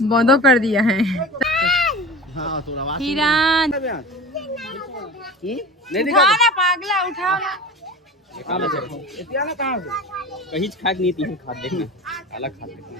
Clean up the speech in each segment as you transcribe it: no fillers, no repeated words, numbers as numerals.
बंदो कर दिया है। हिरान उठाना पागला उठाओ ना। कहीं खाक नहीं थी खा देखना अलग खा देखना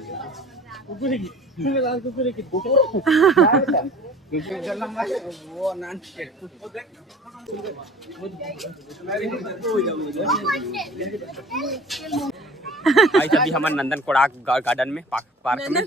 अभी हमारे नंदन कोड़ाक गार्डन में पार्क में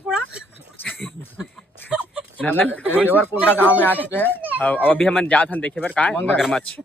नंदन कोंडा गांव में आ चुके हैं। अब अभी हम जात हम देखे पर कहाँ है मगरमच्छ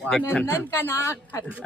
नंदन का नाक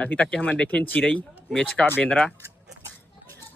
अभी तक के हम देखे चिड़ई मेचका बेंद्रा।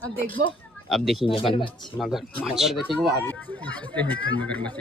अब देखो अब देखेंगे मगरमच्छ देखेंगे मगरमच्छ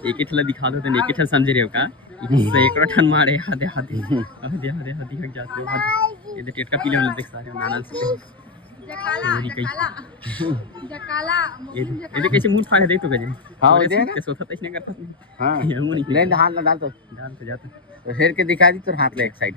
एक ही ठला दिखा दो तो एक ही ठल समझ रहे हो का एक ठन मारे आधे आधे आधे आधे आधे हक जाते हो ये देख टेटका पीले वाला देख सारे नाना से ये कैसे मुंह फाड़ दे तो गजन हां दे के सोता तैसे नहीं करता हां ले हाथ ना डाल तो जाता तो हेर के दिखा दी तो हाथ ले एक साइड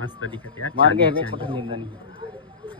मस्त दिखत यार मार के हेरे फोटो जिंदा नहीं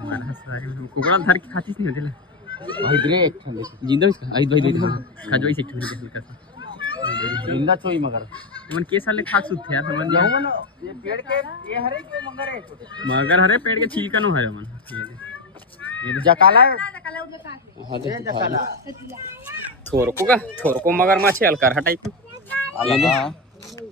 हमारा सारे कुकड़ा धर के खाती नहीं होतेला इधर एक ठन जिंदा इसका आई भाई दे खाजो इसे ठन दे हल्का सा जिंदा छोई मगर मन के साले खाक सुत थे समझ जाओ ना ये पेड़ के ये हरे के मगर हरे पेड़ के छिलका नो हरे मन ये जकाला थोर को मगरमच्छ हल्का हटाई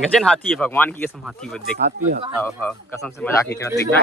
गजन हाथी है भगवान की कसम हाथी को देख हाथी हां कसम से मजाक नहीं करते देखना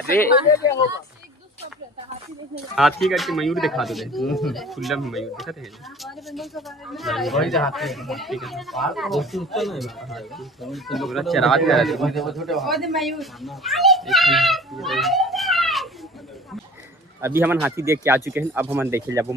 अरे हाथी करके मयूर दिखा दो खुला में मयूर दिखते हैं वही हाथी ठीक है पूरा चरात कर अभी हम हाथी देख के आ चुके हैं। अब हम देखे जाबो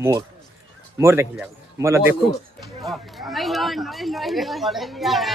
मोर देखे जाबो मोला देखो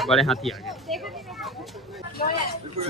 बड़े हाथी आ गए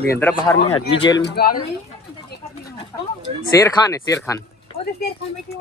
बेंद्रा बाहर में आदमी जेल में शेर खान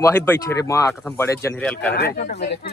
वही बैठे रे माँ कसम बड़े जनरल कर रहे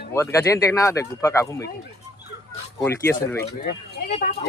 वो गजेन देखना देख गुफा काकू बैठे कोलकी से बैठे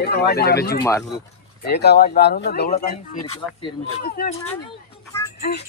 एक आवाज जू मारू एक आवाज बाहर हो ना दौड़ा कहीं शेर के बाद शेर में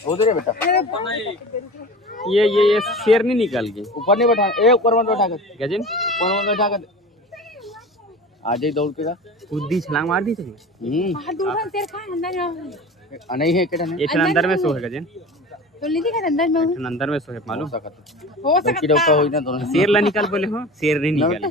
उधर है बेटा ये शेर नहीं निकल गए ऊपर नहीं बैठा ए ऊपर मत बैठा कर गजेन ऊपर मत बैठा कर आज ही दौड़ के कूद दी छलांग मार दी थी दूर शेर खान अंदर नहीं है केटा नहीं ये अंदर में सो है गजेन तो नहीं दिखा अंदर में सो है मालूम हो सकता होई ना दोनों शेर ला निकाल बोले हो शेर नहीं निकाल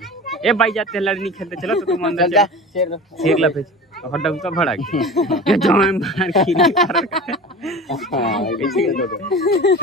ए भाई जाते लड़ नहीं खेलते चलो तो तुम अंदर चल शेर ला भेज और डंका भड़ा के जो मैं मार खीरी कर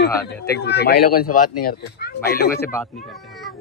हां देख भाई लोगों से बात नहीं करते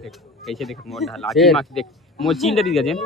देख कैसे देख मोर ढाल आखी मार देख मो चील डरी गजन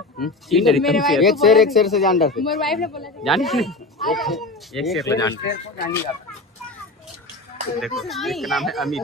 चील डरी तुम एक शेर से जान डरते मोर वाइफ ने बोला जान एक शेर ले जान देखो इसका नाम है अमित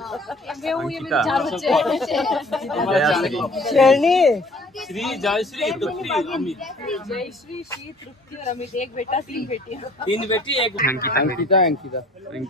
श्री जयश्री तृप्ति अमित जयश्री श्री तृप्ति और अमित एक बेटा तीन बेटी एक अंकिता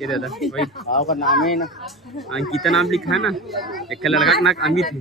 दादा वही गाँव का नाम है ना अंकिता नाम लिखा है ना एक लड़का का नाम अमित है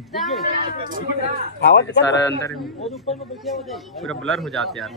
सारा अंदर पूरा ब्लर हो जाते यार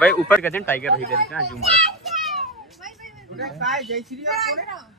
भाई ऊपर गजन टाइगर रही देते हैं जो मारा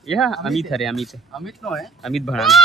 यह अमित है अमित भड़ाना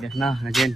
देखना गजन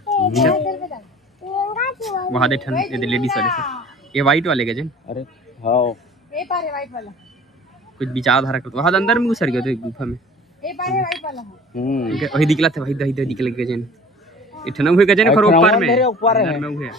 वहाँ देख लेडीज वाले से ये वाइट वाले गजन अरे हाँ ये पारे वाइट वाला कुछ विचारधारा करते वहाँ अंदर में घुसर गए थे गुफा में ये पारे वाइट वाला वही दिखला था वही निकल गजन इतना हुए गजन खरो ऊपर में हुए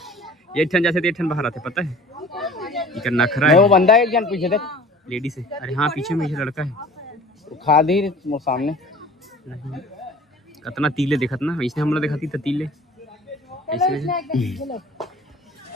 ये ठन जैसे ये ठन बाहर आते पता है इकर नखरा है वो बंदा एक जन पीछे देख लेडीज है अरे हाँ पीछे में ये लड़का है खादी मोर सामने नहीं कितना तीले देखत ना इसने हमला दिखाती तो तीले ऐसे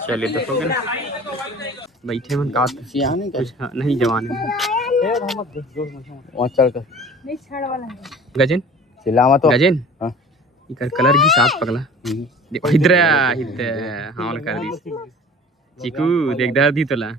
चलिए तो ना बैठे मन का कुछ नहीं जवान है चल कर नहीं छड़ वाला है गजन चिल्लावा तो गजन हां इकर कलर की साफ पगला देखो इधर हां कर दी चिकू देख दर दी तोला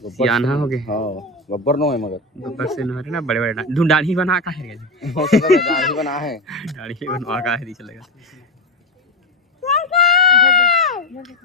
सियाना हो गए हां गब्बर नो है मगर गब्बर से नो है ना बड़े बड़े ढूंढानी बना का है हो सकता है दाढ़ी बना है दाढ़ी बनवा का है चलेगा।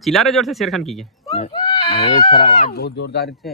चिल्ला रहे जोर से शेर खान की वो खरा आवाज बहुत जोरदार थे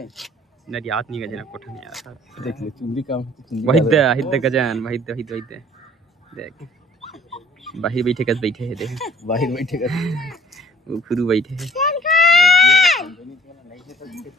नदी याद नहीं गजना कोठा नहीं आता देख ले चुंदी का वहिद गजान वहिद देख बाहर बैठे कस बैठे है देख बाहर बैठे कर वो खुरू बैठे है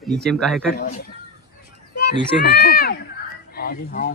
नीचे में काहे कर नीचे नहीं आगे हां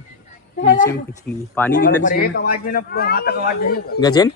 नीचे में कुछ नहीं पानी भी नदी एक आवाज में ना पूरा वहां तक आवाज जाएगा गजन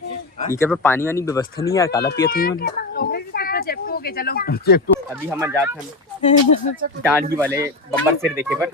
इके पे पानी वानी व्यवस्था नहीं यार काला पियत है मन चलो अभी हम जाते हैं डांडी वाले बब्बर शेर देखे पर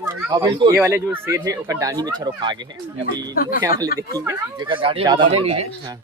ये वाले जो शेर है उसका डांडी में छरो खा गए हैं अभी नया वाले देखेंगे जेकर दाढ़ी ज्यादा नहीं नहीं है हां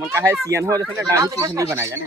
मन का है सियन हो जैसे ना डांडी कुछ नहीं बनाया ना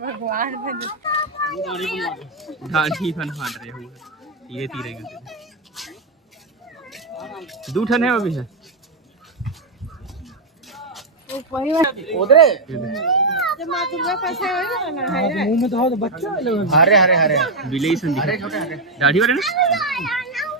भगवान डांडी बनवा रहे हो धीरे धीरे दो ठन है अभी है उधरे जब मां दुर्गा पास है ना है मुंह में तो बच्चा हरे हरे हरे बिलेई सन दिखे हरे छोटे हरे दाढ़ी वाले ना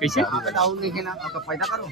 कैसे बताओ लिखे ना आपका पैदा करो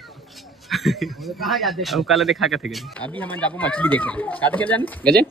कहां जाते अब काला दिखा के थे अभी हम जाबो मछली देखे का देखे जाने गजन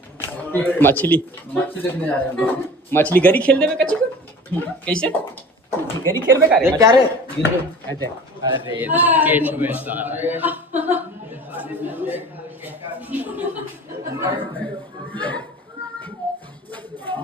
मछली मच्छी देखने जा रहे हैं मछली गरी खेल देबे कच्ची को कैसे गरी खेलबे का रे क्या रे अच्छा अरे केट में सारा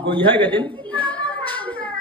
कोई है गजन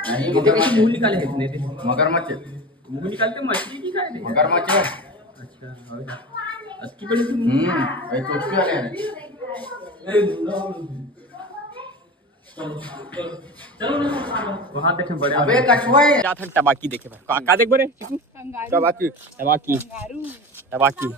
नहीं ये कैसे मुंह निकाले है इतने थे मगरमच्छ मुंह निकालते मछली की खाए थे मगरमच्छ है अच्छा और अस्की बड़ी थी ये टोपी वाले हैं चलो ना वहां देखे बड़े अबे कछुआ है क्या था टबाकी देखे भाई का देख बरे चिकू टबाकी टबाकी टबाकी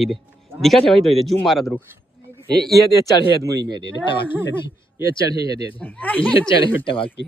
ये दे दिखा थे भाई दो जूम मारा रुक ये चढ़े अदमुनी में दे टबाकी ये चढ़े है दे ये चढ़े टबाकी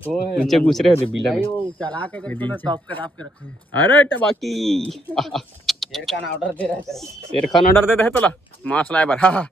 नीचे घुस रहे थे बिला में वो चला के टॉप के रखे अरे टबाकी शेर खान ऑर्डर दे रहा है शेर खान ऑर्डर देते है तोला मांस लाए बर हां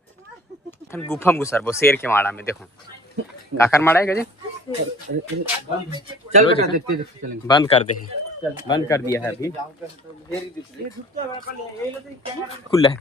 गुफा में घुसर वो शेर के माड़ा में देखो काकर माड़ा है गजे चल बेटा देखते चलेंगे बंद कर दे बंद कर दिया है अभी खुला है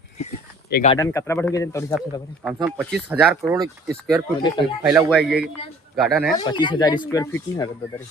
ये गार्डन कितना बड़ा हो गया तो हिसाब से खबर है कम से कम 25,000 करोड़ स्क्वायर फीट फैला हुआ है ये गार्डन है 25,000 स्क्वायर फीट नहीं है बदर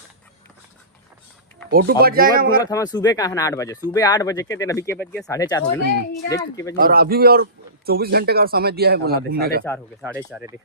फोटो बढ़ जाएगा मगर हम सुबह का है 8 बजे सुबह 8 बजे के दिन अभी के बज गए 4:30 हो गए ना देख के बजे और अभी भी और 24 घंटे का और समय दिया है बोला घूमने का 4:30 हो गए 4:30 देख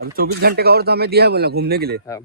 अभी 24 घंटे का और समय दिया है बोला घूमने के लिए हाँ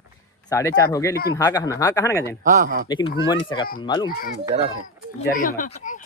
4:30 हो गए लेकिन हाँ कहा ना गजन हाँ हाँ लेकिन घूम नहीं सका था मालूम जरा से जर गया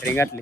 रेंगत ले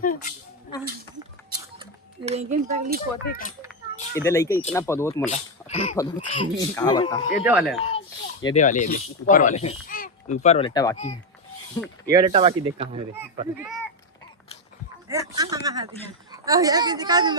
रेंगन तकली पोते का इधर लइका इतना पदोत मोला पदोत कहां बता ये दे वाले ऊपर वाले टबाकी है ये वाले टबाकी देख कहां है देख ऊपर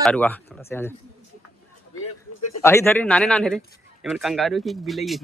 अरुआ थोड़ा से आ जा आई धरे नाने रे एमन कंगारू की बिलई है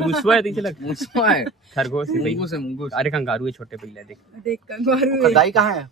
मुसवा है दिखे लग मुसवा है खरगोश है मुंगूस अरे कंगारू है छोटे बिल्ले देख कंगारू दाई कहां है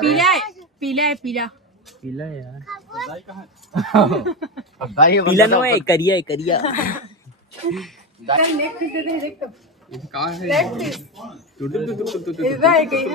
पीला है पीला है यार दाई कहां है दाई पीला नो है करिया दाई लेग पीस दे देख तो ये कहां है लेग पीस टुट इधर है कहीं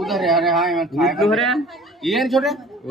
उधर है अरे हां मैं खाएगा नो रे ये छोटे वो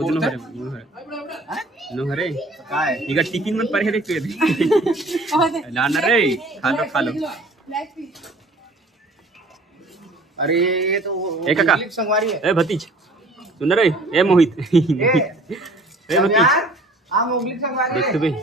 नो हरे का है इधर टिफिन में पर है देख पे लाना रे खा लो अरे ये तो ए काका संगवारी है ए भतीज सुन रे ए मोहित ए भतीज आ मोगली संगवारी है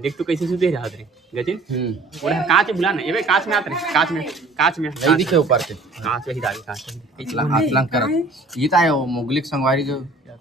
देख तो कैसे सुधे रहा रे गजन ओरे कांच बुला ना एबे कांच में आत रे कांच में नहीं दिखे ऊपर से कांच वही डाली कांच हाथ लंग कर ये तो है वो मुगलिक संगवारी जो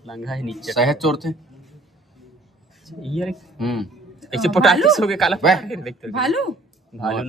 लंगा है नीचे शहद चोर थे ये रे ऐसे पटाखी सो के काला देख तो भालू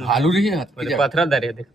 भालू रही है पथरा दरे देख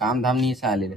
काम धाम नहीं साले रे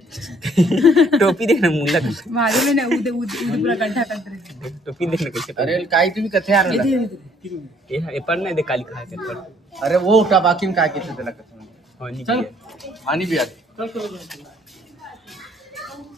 टोपी देखना मुल्ला भालू में ना उद पूरा गड्ढा कर दे टोपी देखना कैसे अरे काई तू भी कथे यार ये पर नहीं दे काली खाए कर अरे वो उठा बाकी में का कैसे देला कथे पानी चल पानी भी आ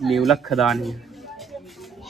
नेवला खदान है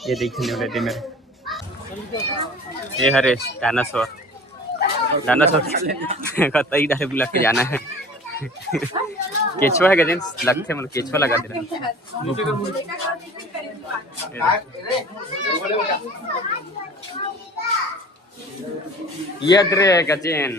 ये देखने वाले थे मेरे ये हरे डायनासोर डायनासोर कतई डाले बुला के जाना है। केचुआ है गजन लगते मतलब केचुआ लगा दे रहा ये अदरे गजन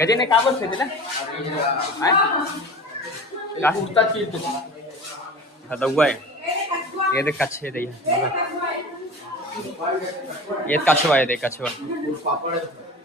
गजन ने काबर से दिला हैं का कुत्ता चीज हदवा है ये देख कच्छे दे ये कछुआ है देख कछुआ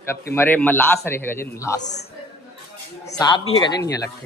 कब के मरे मलास रे है गजन लाश सांप भी है गजन यहाँ लगते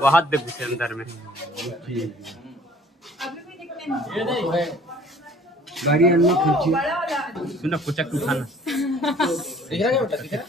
वहां दे घुसे अंदर में गाड़ी अन्ना खींची सुना पुचक उठाना दिख रहा है बेटा दिख रहा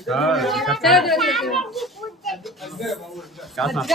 क्या सांप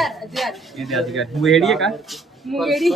ये दे अजगर मुएड़ी का मुंगेड़ी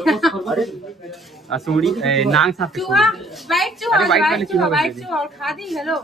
असुड़ी नांग सांप चूहा वाइट चूहा अरे वाइट वाले चूहा वाइट चूहा और खादी हेलो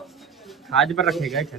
खाज पर रखेगा क्या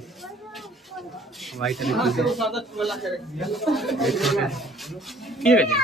वाइट वाले ठीक है जी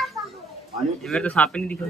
ये मेरे तो सांप नहीं दिख रहा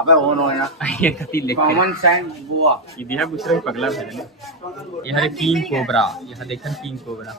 अबे ओन हो ना ये कति लेके कॉमन सेंस बुआ ये दिया गुस्सा पगला है ये हरे किंग कोबरा यहां देखन किंग कोबरा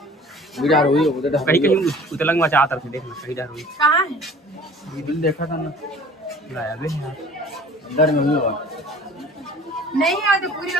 विचार हुई उधर कहीं कहीं उतलंग में चाहता थे देखना कहीं जा रही कहां है बिल देखा था ना लाया बे यार अंदर में हुआ नहीं है तो पूरी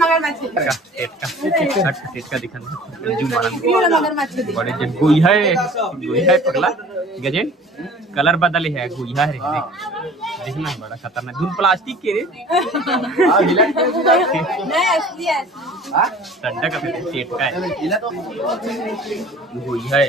मगरमच्छ है टेट का दिखना जूम मारना पूरी मगरमच्छ है बड़े जन गोई है पगला गजन कलर बदले है गोई है रे देखना बड़ा खतरनाक दूध प्लास्टिक के रे हां हिला नहीं असली है हां ठंडा का टेट का है हिला तो गोई है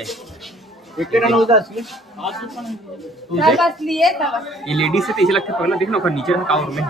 एक रन होता असली सब असली है सब ये लेडीज से तो ऐसे लगता है पगला देखना ऊपर नीचे रखा और में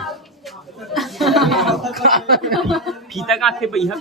फीता का थे भैया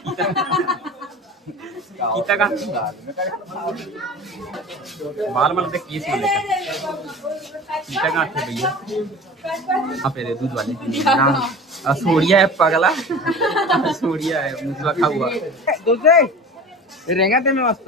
फीता का बाल मल देख केस में लेकर फीता का थे भैया आप पे दूध वाले असोड़िया है पगला असोड़िया है मुसला खा हुआ दूसरे रेंगा ते में मस्त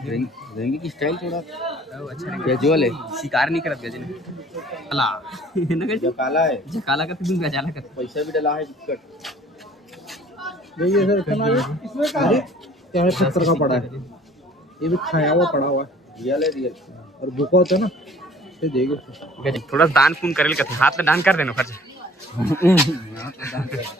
रेंगे की स्टाइल थोड़ा अच्छा कैजुअल है शिकार नहीं करत गजन काला ना गजन जो काला है जो काला का तुम गजाला कर पैसा भी डला है टिकट ये सर इतना इसमें क्या है क्या है 70 का पड़ा है ये भी खाया हुआ पड़ा हुआ है रियल है रियल और भूखा होता है ना ये देगे गजन थोड़ा दान पुण्य करेल कथे हाथ में दान कर देनो खर्च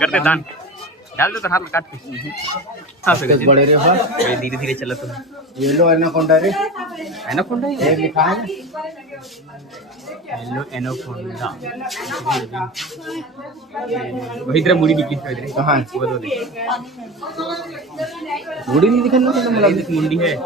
कर दे दान डाल दे तो हाथ में काट के हां से बड़े रे बस ये धीरे धीरे चला तो येलो एनाकोंडा रे एनाकोंडा ये लिखा है येलो एनाकोंडा वही इधर मुड़ी दिखी है इधर कहां वो दो दे मुड़ी नहीं दिखा ना मतलब एक मुंडी है ये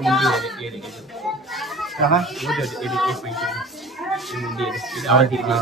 मुंडी है ये कहां वो दे ये पॉइंट है ये मुंडी है ये आवाज दिख रही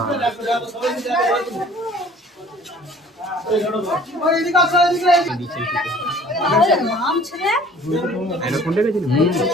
एनाकोंडा का जिन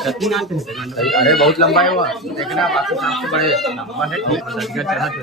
कतनी नाम है अरे बहुत लंबा है वो देखना बाकी सांप से बड़े लंबा है ठीक है चढ़ा तो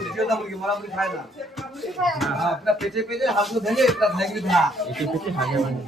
अपना पेचे पेचे हाथ को देंगे इतना भाई था एक पीछे हागे वाले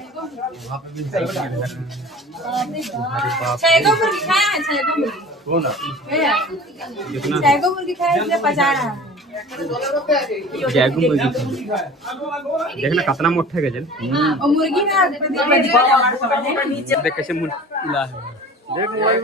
वहां पे भी सही है अरे बाप छेगो मुर्गी खाया है छेगो मुर्गी कौन कितना छेगो मुर्गी खाया इसलिए पचा रहा है जैगू मुर्गी देखना कितना मोटा है गजन और मुर्गी ना देख कैसे मुंडा है देख वही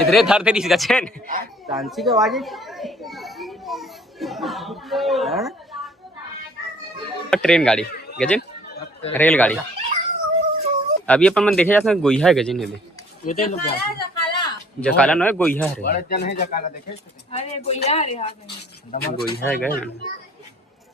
इधर धरते नहीं गछन डांसी के आवाज है ट्रेन गाड़ी गजन रेलगाड़ी अभी अपन मन देखे जाते गोईहा है गजन ने जकाला न है गोईहा है बड़े जन है जकाला देखे अरे गोइया रे हां गोईहा है गए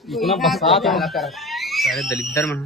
इतना बरसात है सारे दलिद्दर मन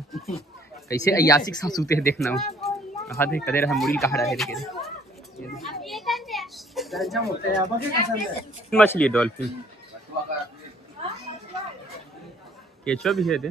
कैसे अयासिक सांप सूते हैं देखना हां देख कदे रहा मुड़ी कहाड़ा है देखे मछली है डॉल्फिन केचुआ भी है दे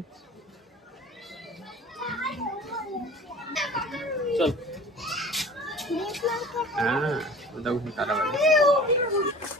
चल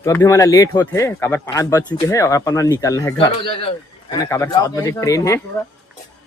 तो अभी हमारा लेट होते काबर 5 बज चुके हैं और अपन निकलना है घर है ना काबर 7 बजे ट्रेन है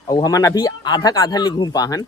और हमारा अभी आधा नहीं घूम पाहन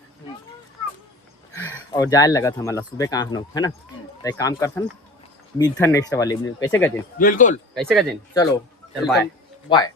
और जाए लगा था मतलब सुबह कहाँ हम लोग है ना, तो एक काम करथन मिलथन नेक्स्ट वाले में। कैसे गजिन? बिल्कुल। कैसे गजिन? चलो चल बाय बाय।